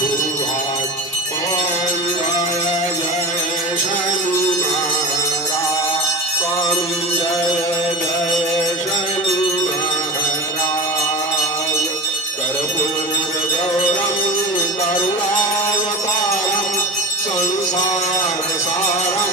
भूभाग ओम जय जय शनि महाराज स्वामी जय जय शनि महाराज कर्पूर गौरम करुणावतारम संसार सारम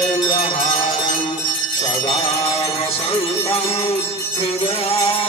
भुजगेन्द्रहारम सदा वसंतम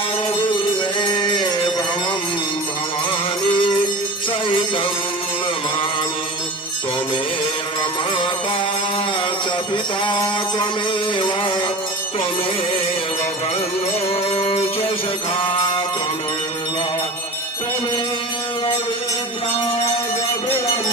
हृदयारविन्दे भवं भवानी सहितं नमामि त्वमेव माता च पिता त्वमेव बन्धो च सखा त्वमेव विद्या गविरं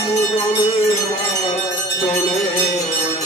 त्वमेव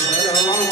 सर्वं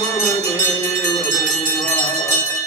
मम देव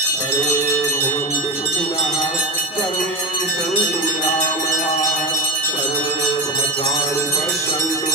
सर्वे भवन्तु सुखिनः सर्वे सन्तु निरामयाः सर्वे भद्राणि पश्यन्तु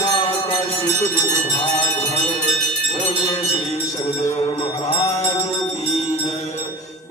मा कश्चित् दुःखभाग् भवेत् बोलिए श्री शनिदेव महाराज की जय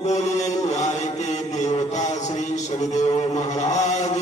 बोलिए न्याय के देवता श्री शनिदेव महाराज